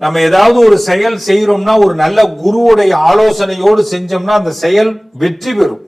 நம்ம ஏதாவது ஒரு செயல் செய்யறோம்னா ஒரு நல்ல குருவுடைய ஆலோசனையோடு செஞ்சோம்னா அந்த செயல் வெற்றி பெறும்.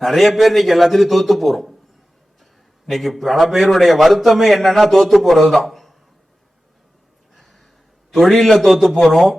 நிறைய பேர் இன்னைக்கு எல்லாத்திலையும் தோத்து போறோம். இன்னைக்கு பல பேருடைய வருத்தமே என்னன்னா தோத்து போறதுதான். தொழில தோத்து போறோம்,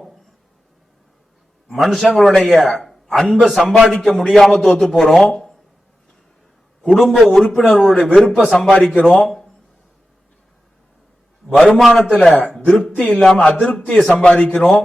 மனுஷங்களுடைய அன்பை சம்பாதிக்க முடியாம தோத்து போறோம், குடும்ப உறுப்பினர்களுடைய வெறுப்பை சம்பாதிக்கிறோம், வருமானத்துல திருப்தி இல்லாம அதிருப்தியை சம்பாதிக்கிறோம்,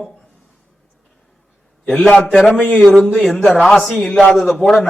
எல்லா திறமையும் இருந்து எந்த ராசியும் இல்லாதது போல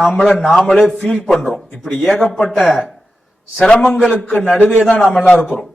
நாமளே ஃபீல் பண்றோம். இப்படி ஏகப்பட்ட சிரமங்களுக்கு நடுவே தான் நாம எல்லாம் இருக்கிறோம்.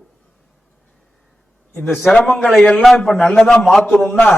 இந்த சிரமங்களை எல்லாம் இப்ப நல்லதா மாத்தணும்னா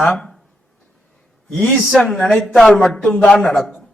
ஈசன் நினைத்தால் மட்டும்தான் நடக்கும்.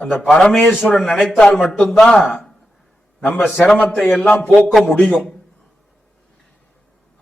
அந்த பரமேஸ்வரன் நினைத்தால் மட்டும்தான் நம்ம சிரமத்தை எல்லாம் போக்க முடியும்.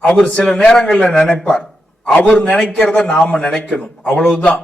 அவர் சில நேரங்களில் நினைப்பார், அவர் நினைக்கிறத நாம நினைக்கணும், அவ்வளவுதான்.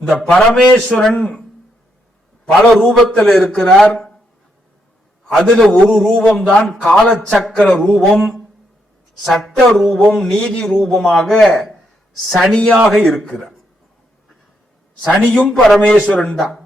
இந்த பரமேஸ்வரன் பல ரூபத்தில் இருக்கிறார். அதுல ஒரு ரூபம் தான் காலச்சக்கர ரூபம், சட்ட ரூபம், நீதி ரூபமாக சனியாக இருக்கிறார். சனியும் பரமேஸ்வரன் தான்.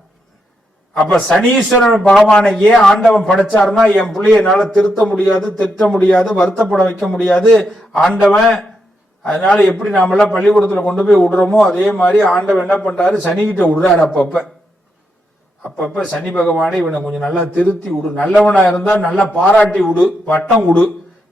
அப்ப சனீஸ்வரன் பகவானை ஏன் ஆண்டவன் படைச்சாருன்னா, என் பிள்ளைய என்னால திருத்த முடியாது, திட்ட முடியாது, வருத்தப்பட வைக்க முடியாது ஆண்டவன். அதனால எப்படி நாமெல்லாம் பள்ளிக்கூடத்துல கொண்டு போய் விடுறோமோ அதே மாதிரி ஆண்டவன் என்ன பண்றாரு, சனிகிட்ட விடுறாரு. அப்பப்ப சனி பகவானை இவனை கொஞ்சம் நல்லா திருத்தி விடு, நல்லவனா இருந்தா நல்லா பாராட்டி விடு, பட்டம் கொடு,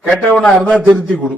கெட்டவனா இருந்தா திருத்தி கொடு.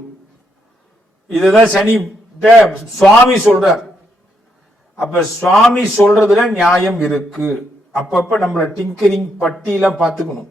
இதுதான் சனி சுவாமி சொல்றார். அப்ப சுவாமி சொல்றதுல நியாயம் இருக்கு. அப்பப்ப நம்மள டிங்கரிங் பட்டியல பாத்துக்கணும்,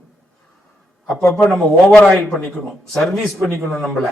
அப்பப்ப நம்ம ஓவர் ஆயில் பண்ணிக்கணும், சர்வீஸ் பண்ணிக்கணும். நம்மள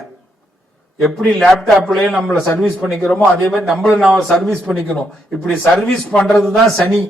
எப்படி லேப்டாப்லயும் நம்மள சர்வீஸ் பண்ணிக்கிறோமோ அதே மாதிரி நம்மள நாம சர்வீஸ் பண்ணிக்கணும். இப்படி சர்வீஸ் பண்றதுதான் சனி,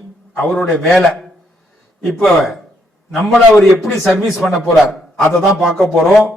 அவருடைய வேலை. இப்ப நம்மள அவர் எப்படி சர்வீஸ் பண்ண போறார் அதை தான் பார்க்க போறோம்.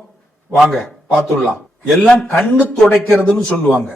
வாங்க பார்த்துடலாம். எல்லாம் கண்ணு துடைக்கிறதுன்னு சொல்லுவாங்க.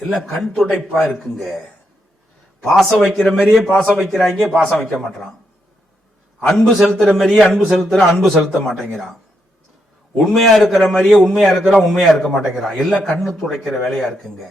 எல்லாம் கண் துடைப்பா இருக்குங்க. பாசம் வைக்கிற மாதிரியே பாசம் வைக்கிறாங்க, பாசம் வைக்க மாட்டான். அன்பு செலுத்துற மாதிரியே அன்பு செலுத்துறான், அன்பு செலுத்த மாட்டேங்கிறான். உண்மையா இருக்கிற மாதிரியே உண்மையா இருக்கிறான், உண்மையா இருக்க மாட்டேங்கிறான். எல்லாம் கண்ணு துடைக்கிற வேலையா இருக்குங்க.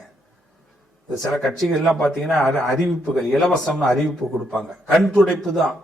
சில கட்சிகள் எல்லாம் பாத்தீங்கன்னா அறிவிப்புகள் இலவசம்னு அறிவிப்பு கொடுப்பாங்க. கண் துடைப்பு தான்.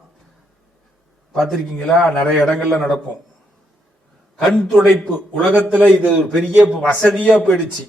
பார்த்திருக்கீங்களா? நிறைய இடங்கள்ல நடக்கும் கண் துடைப்பு. உலகத்துல இது பெரிய வசதியா போயிடுச்சு.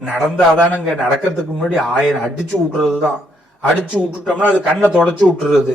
நடந்தாதானுங்க, நடக்கிறதுக்கு முன்னாடி 1000 அடிச்சு விட்டுறது தான். அடிச்சு விட்டுட்டோம்னா அது கண்ணை தொடச்சு விட்டுறது.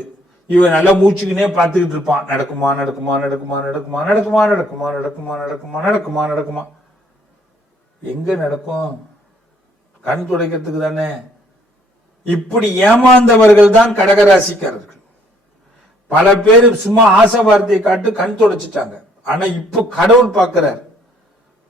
இவன் நல்லா மூச்சுக்கினே பார்த்துக்கிட்டு இருப்பான். நடக்குமா நடக்குமா நடக்குமா நடக்குமா நடக்குமா நடக்குமா நடக்குமா நடக்குமா நடக்குமா நடக்குமா. எங்க நடக்கும்? கண் துடைக்கிறதுக்கு தானே. இப்படி ஏமாந்தவர்கள் தான் கடகராசிக்காரர்கள். பல பேர் சும்மா ஆசை வார்த்தையை காட்டு கண் துடைச்சிட்டாங்க. ஆனா இப்ப கடவுள் பார்க்கிறார்.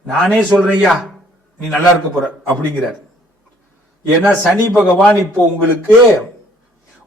நானே சொல்றையா நீ நல்லா இருக்க போற அப்படிங்கிறார். ஏன்னா சனி பகவான் இப்போ உங்களுக்கு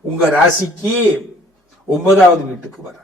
உங்க ராசிக்கு 9வது வீட்டுக்கு வர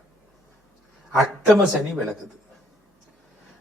அஷ்டம சனி விலகுது.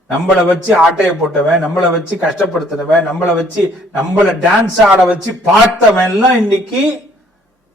நம்மளை வச்சு ஆட்டைய போட்டவன், நம்மளை வச்சு கஷ்டப்படுத்தினவன், நம்மளை வச்சு நம்மளை டான்ஸ் ஆட வச்சு பார்த்தவன் எல்லாம் இன்னைக்கு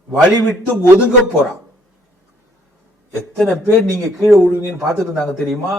வழி விட்டு ஒதுங்க போறான். எத்தனை பேர் நீங்க கீழே விழுவீங்கன்னு பார்த்துட்டு இருந்தாங்க தெரியுமா?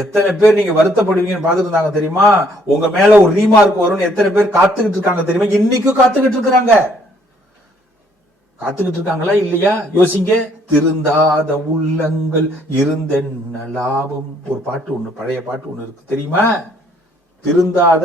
எத்தனை பேர் நீங்க வருத்தப்படுவீங்கன்னு பார்த்துட்டு இருந்தாங்க தெரியுமா? உங்க மேல ஒரு ரீமார்க் வரும்னு எத்தனை பேர் காத்துக்கிட்டு இருக்காங்க தெரியுமா? இன்னைக்கும் காத்துக்கிட்டு இருக்கிறாங்க. காத்துக்கிட்டு இருக்காங்களா இல்லையா? யோசிங்க. திருந்தாத உள்ளங்கள் இருந்தென்ன லாபம். ஒரு பாட்டு ஒண்ணு, பழைய பாட்டு ஒண்ணு இருக்கு தெரியுமா? திருந்தாத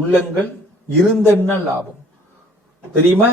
உள்ளங்கள் இருந்தென்ன லாபம் தெரியுமா?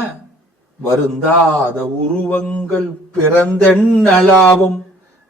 வருந்தாத உருவங்கள் பிறந்தென்ன லாபம்.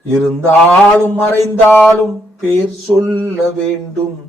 இருந்தாலும் மறைந்தாலும் பேர் சொல்ல வேண்டும்.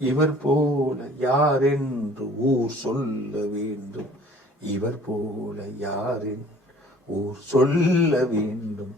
இவர் போல யார் என்று ஊர் சொல்ல வேண்டும். இவர் போல யார் என்று ஊர் சொல்ல வேண்டும்.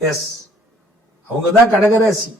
எஸ், அவங்கதான் கடகராசி.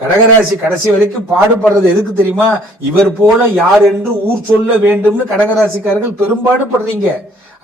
கடகராசி கடைசி வரைக்கும் பாடுபடுறது எதுக்கு தெரியுமா? இவர் போல யார் என்று ஊர் சொல்ல வேண்டும்னு கடகராசிக்காரர்கள் பெரும்பாடுபடுறீங்க.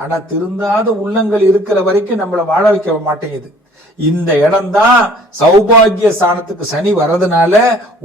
ஆனா திருந்தாத உள்ளங்கள் இருக்கிற வரைக்கும் நம்மளை வாழ வைக்க மாட்டேங்குது. இந்த இடம்தான் சௌபாகிய ஸ்தானத்துக்கு சனி வரதுனால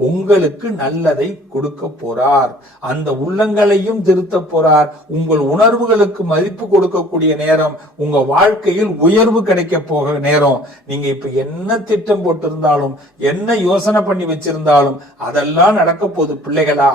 உங்களுக்கு நல்லதை கொடுக்க போறார். அந்த உள்ளங்களையும் திருத்த போறார். உங்கள் உணர்வுகளுக்கு மதிப்பு கொடுக்கக்கூடிய நேரம், உங்க வாழ்க்கையில் உயர்வு கிடைக்க போக நேரம். நீங்க இப்ப என்ன திட்டம் போட்டிருந்தாலும், என்ன யோசனை பண்ணி வச்சிருந்தாலும் அதெல்லாம் நடக்க போகுது பிள்ளைகளா.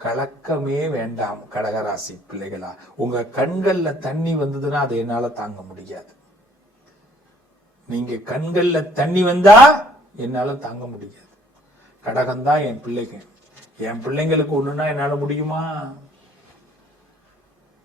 கலக்கமே வேண்டாம் கடகராசி பிள்ளைகளா. உங்க கண்கள்ல தண்ணி வந்ததுன்னா அதை என்னால தாங்க முடியாது. நீங்க கண்கள்ல தண்ணி வந்தா என்னால தாங்க முடியாது. கடகம்தான் என் பிள்ளைங்க. என் பிள்ளைங்களுக்கு ஒண்ணுன்னா என்னால முடியுமா?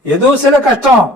ஏதோ சில கஷ்டம்,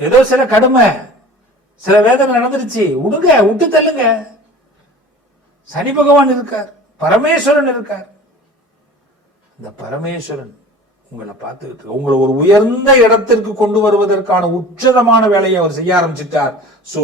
ஏதோ சில கடுமை, சில வேதனை நடந்துருச்சு, விடுங்க, விட்டு தள்ளுங்க. சனி பகவான் இருக்கார், பரமேஸ்வரன் இருக்கார். இந்த பரமேஸ்வரன் உங்களை பார்த்துக்கிட்டு உங்களை ஒரு உயர்ந்த இடத்திற்கு கொண்டு வருவதற்கான உச்சதமான வேலையை அவர் செய்ய ஆரம்பிச்சிட்டார். சோ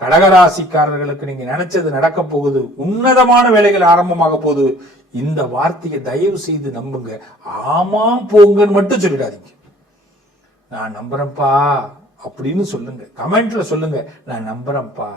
கடகராசிக்காரர்களுக்கு நீங்க நினைச்சது நடக்க போகுது. உன்னதமான வேலைகள் ஆரம்பமாக போகுது. இந்த வார்த்தையை தயவு செய்து நம்புங்க. ஆமாம் போங்கன்னு மட்டும் சொல்லிடாதீங்க. நான் நம்புறேன்ப்பா அப்படின்னு சொல்லுங்க. கமெண்ட்ல சொல்லுங்க, நான் நம்புறேன்ப்பா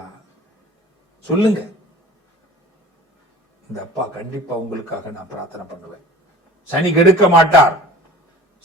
சொல்லுங்க. இந்த அப்பா கண்டிப்பா உங்களுக்காக நான் பிரார்த்தனை பண்ணுவேன். சனி கெடுக்க மாட்டார்.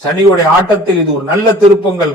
சனியுடைய ஆட்டத்தில் இது ஒரு நல்ல திருப்பங்கள்.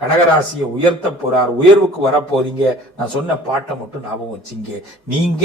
கடகராசியை உயர்த்த போறார். உயர்வுக்கு வரப்போறீங்க. நான் சொன்ன பாட்டை மட்டும் ஞாபகம் வச்சிங்க. நீங்க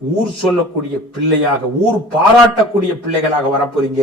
ஊர் சொல்லக்கூடிய பிள்ளையாக, ஊர் பாராட்டக்கூடிய பிள்ளைகளாக வரப்போறீங்க.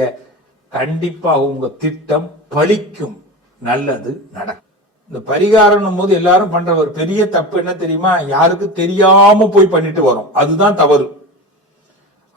கண்டிப்பா உங்க திட்டம் பலிக்கும், நல்லது நடக்கும். இந்த பரிகாரம் போது எல்லாரும் பண்ற ஒரு பெரிய தப்பு என்ன தெரியுமா? யாருக்கு தெரியாம போய் பண்ணிட்டு வரும். அதுதான் தவறு.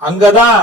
அங்கதான்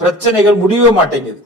பிரச்சனைகள் முடிய மாட்டேங்குது.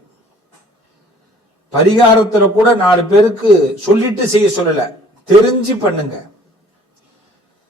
பரிகாரத்துல கூட 4 பேருக்கு சொல்லிட்டு செய்ய சொல்லல, தெரிஞ்சு பண்ணுங்க.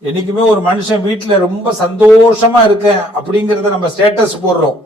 என்னைக்குமே ஒரு மனுஷன் வீட்டுல ரொம்ப சந்தோஷமா இருக்கேன் அப்படிங்கறத நம்ம ஸ்டேட்டஸ் போடுறோம்.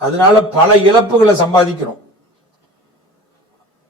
அதனால பல இழப்புகளை சம்பாதிக்கிறோம்.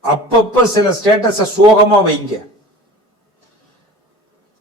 அப்பப்ப சில ஸ்டேட்டஸ சோகமா வைங்க.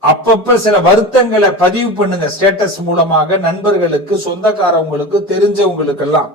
அப்பப்ப சில வருத்தங்களை பதிவு பண்ணுங்க ஸ்டேட்டஸ் மூலமாக, நண்பர்களுக்கு, சொந்தக்காரவங்களுக்கு, தெரிஞ்சவங்களுக்கு எல்லாம்.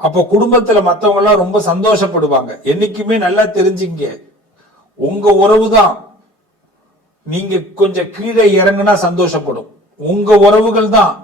அப்போ குடும்பத்துல மத்தவங்க எல்லாம் ரொம்ப சந்தோஷப்படுவாங்க. என்னைக்குமே நல்லா தெரிஞ்சுங்க, உங்க உறவு தான் நீங்க கொஞ்சம் கீழே இறங்குனா சந்தோஷப்படும். உங்க உறவுகள் தான்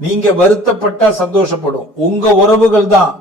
நீங்க வருத்தப்பட்டா சந்தோஷப்படும். உங்க உறவுகள் தான்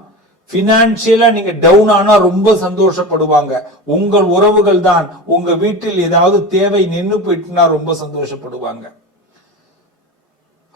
பினான்சியலா நீங்க டவுன் ஆனா ரொம்ப சந்தோஷப்படுவாங்க. உங்கள் உறவுகள் தான் உங்க வீட்டில் ஏதாவது தேவை நின்று போயிட்டுனா ரொம்ப சந்தோஷப்படுவாங்க.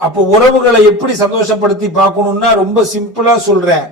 அப்போ உறவுகளை எப்படி சந்தோஷப்படுத்தி பார்க்கணும்னா ரொம்ப சிம்பிளா சொல்றேன்.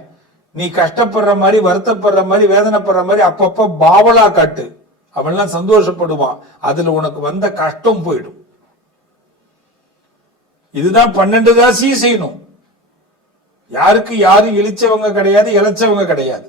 நீ கஷ்டப்படுற மாதிரி, வருத்தப்படுற மாதிரி, வேதனைப்படுற மாதிரி அப்பப்ப பாவலா காட்டு. அவன்லாம் சந்தோஷப்படுவான். அதுல உனக்கு வந்த கஷ்டம் போயிடும். இதுதான் 12 ராசி செய்யணும். யாருக்கு யாரும் இழிச்சவங்க கிடையாது, இழைச்சவங்க கிடையாது.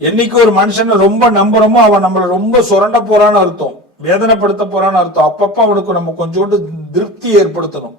என்னைக்கு ஒரு மனுஷனை ரொம்ப நம்புறோமோ அவன் நம்மள ரொம்ப சுரண்ட போறான்னு அர்த்தம், வேதனைப்படுத்த போறான்னு அர்த்தம். அப்பப்ப அவனுக்கு நம்ம கொஞ்சோண்டு திருப்தி ஏற்படுத்தணும்.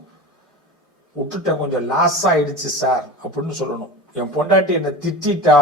விட்டுட்டேன், கொஞ்சம் லாஸ் ஆயிடுச்சு சார் அப்படின்னு சொல்லணும். என் பொண்டாட்டி என்ன திட்டா,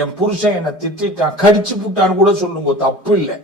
என் புருஷன் என்ன திட்டா, கடிச்சு புட்டான்னு கூட சொல்லுங்க, தப்பு இல்லை.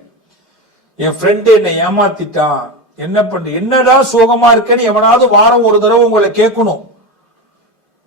என் ஃப்ரெண்டு என்னை ஏமாத்திட்டான், என்ன பண்ண, என்னடா சோகமா இருக்கேன்னு எவனாவது வாரம் ஒரு தடவை உங்களை கேட்கணும்.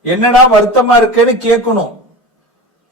என்னடா வருத்தமா இருக்கேன்னு கேட்கணும்.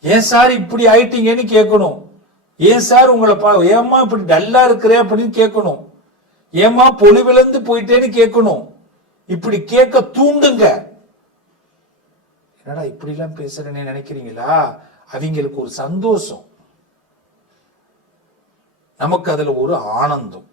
ஏன் சார் இப்படி ஆயிட்டீங்கன்னு கேட்கணும். ஏன் சார் உங்களை ஏமா இப்படி டல்லா இருக்கிறே அப்படின்னு கேட்கணும். ஏமா பொலிவிழந்து போயிட்டேன்னு கேட்கணும். இப்படி கேட்க தூண்டுங்க. என்னடா இப்படி எல்லாம் பேசுறேன்னு நினைக்கிறீங்களா? அவங்களுக்கு ஒரு சந்தோஷம், நமக்கு அதுல ஒரு ஆனந்தம்.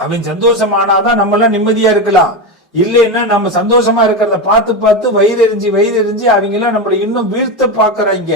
அவன் சந்தோஷம் ஆனாதான் நம்ம எல்லாம் நிம்மதியா இருக்கலாம். இல்லைன்னா நம்ம சந்தோஷமா இருக்கிறத பார்த்து பார்த்து வயிறு எரிஞ்சு அவங்க எல்லாம் நம்மளை இன்னும் வீழ்த்த பாக்குறாங்க.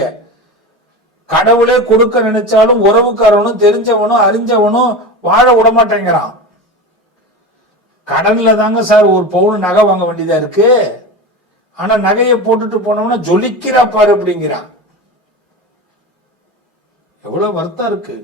கடவுளே கொடுக்க நினைச்சாலும் உறவுக்காரனும் தெரிஞ்சவனும் அறிஞ்சவனும் வாழ விடமாட்டேங்கிறான். கடன்ல தாங்க சார் ஒரு பவுன் நகை வாங்க வேண்டியதா இருக்கு. ஆனா நகையை போட்டுட்டு போனோம்னா ஜொலிக்கிறா பாரு அப்படிங்கிறான். எவ்வளவு வருத்தம் இருக்கு.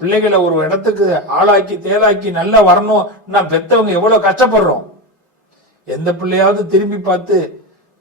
பிள்ளைகளை ஒரு இடத்துக்கு ஆளாக்கி தேலாக்கி நல்லா வரணும், நான் பெத்தவங்க எவ்வளவு கஷ்டப்படுறோம். எந்த பிள்ளையாவது திரும்பி பார்த்து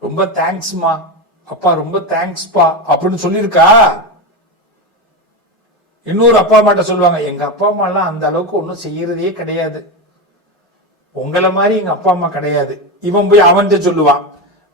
ரொம்ப தேங்க்ஸ்மா அப்பா, ரொம்ப தேங்க்ஸ்பா அப்படின்னு சொல்லியிருக்கா? இன்னொரு அப்பா அம்மாட்ட சொல்லுவாங்க, எங்க அப்பா அம்மா எல்லாம் அந்த அளவுக்கு ஒன்றும் செய்யறதே கிடையாது, உங்களை மாதிரி எங்க அப்பா அம்மா கிடையாது. இவன் போய் அவன்கிட்ட சொல்லுவான்,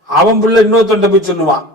அவன் பிள்ளை இன்னொருத்தன்ட்ட போய் சொல்லுவான்.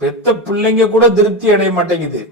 பெத்த பிள்ளைங்க கூட திருப்தி அடைய மாட்டேங்குது.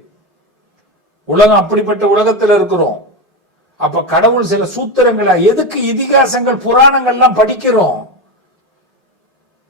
உலகம் அப்படிப்பட்ட உலகத்துல இருக்கிறோம். அப்ப கடவுள் சில சூத்திரங்களா, எதுக்கு இதிகாசங்கள் புராணங்கள்லாம் படிக்கிறோம்?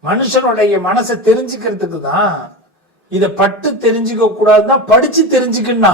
மனுஷனுடைய மனசை தெரிஞ்சுக்கிறதுக்கு தான். இதை பட்டு தெரிஞ்சுக்க கூடாதுதான், படிச்சு தெரிஞ்சுக்கன்னா.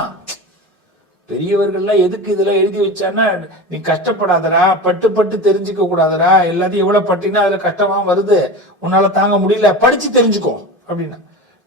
பெரியவர்கள்லாம் எதுக்கு இதெல்லாம் எழுதி வச்சான்னா, நீ கஷ்டப்படாதரா, பட்டு பட்டு தெரிஞ்சுக்க கூடாதரா, எல்லாத்தையும் எவ்வளவு பட்டினா அதுல கஷ்டமா வருது, உன்னால தாங்க முடியல, படிச்சு தெரிஞ்சுக்கோ அப்படின்னா.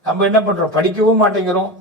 நம்ம என்ன பண்றோம்? படிக்கவும் மாட்டேங்கிறோம்,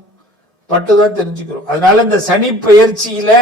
பட்டுதான் தெரிஞ்சுக்கிறோம். அதனால இந்த சனி பெயர்ச்சியில,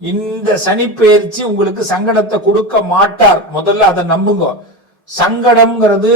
இந்த சனி பெயர்ச்சி உங்களுக்கு சங்கடத்தை கொடுக்க மாட்டார். முதல்ல அதை நம்புங்க. சங்கடம்ங்கிறது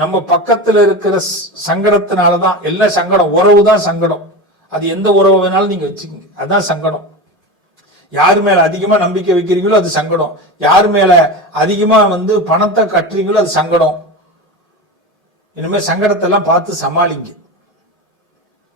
நம்ம பக்கத்துல இருக்கிற சங்கடத்தினாலதான். எல்லா சங்கடம் உறவு தான் சங்கடம். அது எந்த உறவு வேணாலும் நீங்க வச்சுக்கோங்க, அதுதான் சங்கடம். யாரு மேல அதிகமா நம்பிக்கை வைக்கிறீங்களோ அது சங்கடம். யாரு மேல அதிகமா பணத்தை கட்டுறீங்களோ அது சங்கடம். இனிமே சங்கடத்தை எல்லாம் பார்த்து சமாளிங்க.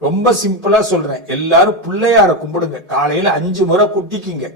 ரொம்ப சிம்பிளா சொல்றேன், எல்லாரும் பிள்ளையார கும்பிடுங்க. காலையில 5 முறை குட்டிக்குங்க,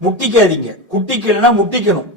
முட்டிக்காதீங்க. குட்டிக்கலன்னா முட்டிக்கணும்.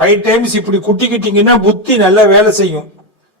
5 டைம்ஸ் இப்படி குட்டிக்கிட்டீங்கன்னா புத்தி நல்லா வேலை செய்யும்,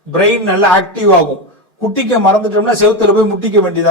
பிரெயின் நல்லா ஆக்டிவ் ஆகும். குட்டிக்க மறந்துட்டோம்னா செவுத்துல போய் முட்டிக்க வேண்டியது.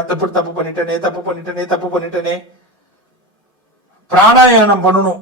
தப்பு பண்ணிட்டனே. பிராணாயாமம் பண்ணணும்.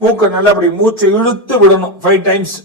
மூக்க நல்லா அப்படி மூச்சை இழுத்து விடணும் 5 டைம்ஸ்.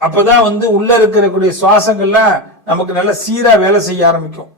அப்பதான் உள்ள இருக்கக்கூடிய சுவாசங்கள்லாம் நமக்கு நல்ல சீரா வேலை செய்ய ஆரம்பிக்கும்.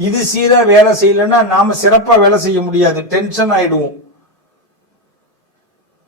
இது சீரா வேலை செய்யலன்னா நாம சிறப்பா வேலை செய்ய முடியாது, டென்ஷன் ஆயிடுவோம்.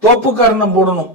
தோப்பு கரணம் போடணும்.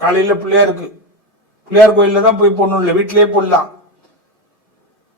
காலையில பிள்ளையார் கோயில்ல தான் போய் போடணும், இல்லை வீட்டிலேயே போடலாம்.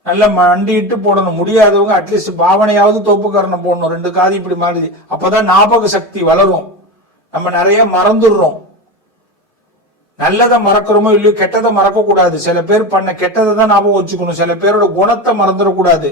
நல்லா மண்டிட்டு போடணும். முடியாதவங்க அட்லீஸ்ட் பாவனையாவது தோப்பு கரணம் போடணும். 2 காது இப்படி மாறுது. அப்பதான் ஞாபக சக்தி வளரும். நம்ம நிறைய மறந்துடுறோம். நல்லதை மறக்கிறோமோ இல்லையோ, கெட்டதை மறக்க கூடாது. சில பேர் பண்ண கெட்டதை தான் ஞாபகம் வச்சுக்கணும். சில பேரோட குணத்தை மறந்துடக்கூடாது.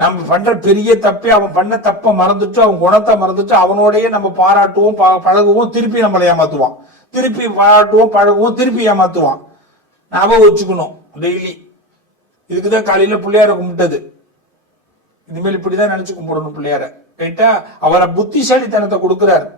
நம்ம பண்ற பெரிய தப்பே அவன் பண்ண தப்ப மறந்துட்டு, அவன் குணத்தை மறந்துட்டு, அவனோடய நம்ம பாராட்டுவோம், பழகுவோம், திருப்பி நம்மளை ஏமாத்துவான். திருப்பி பாராட்டுவோம், பழகுவோம், திருப்பி ஏமாத்துவான். ஞாபகம் வச்சுக்கணும் டெய்லி. இதுக்குதான் காலையில பிள்ளையார கும்பிட்டது. இனிமேல் இப்படிதான் நினைச்சு கும்பிடணும் பிள்ளையார. ரைட்டா? அவரை புத்திசாலித்தனத்தை கொடுக்கிறார்.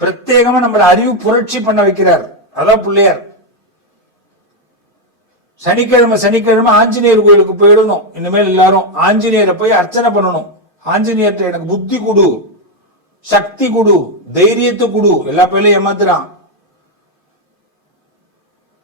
பிரத்யேகமா நம்மளை அறிவு புரட்சி பண்ண வைக்கிறார். அதான் பிள்ளையார். சனிக்கிழமை ஆஞ்சநேயர் கோயிலுக்கு போயிடணும். இனிமேல் எல்லாரும் ஆஞ்சநேயரை போய் அர்ச்சனை பண்ணணும். ஆஞ்சநேயர்கிட்ட எனக்கு புத்தி கொடு, சக்தி கொடு, தைரியத்தை கொடு. எல்லா பேர்லையும் ஏமாத்துறான்.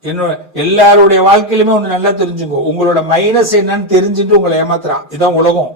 என்னோட எல்லாருடைய வாழ்க்கையிலுமே ஒண்ணு நல்லா தெரிஞ்சுங்க, உங்களோட மைனஸ் என்னன்னு தெரிஞ்சுட்டு உங்களை ஏமாத்துறான். இதுதான் உலகம்.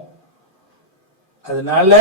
அதனால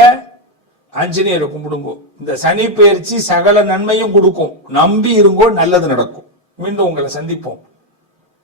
ஆஞ்சநேயரை கும்பிடுங்க. இந்த சனி பெயர்ச்சி சகல நன்மையும் கொடுக்கும். நம்பி இருங்கோ, நல்லது நடக்கும். மீண்டும் உங்களை சந்திப்போம்.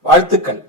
வாழ்த்துக்கள்.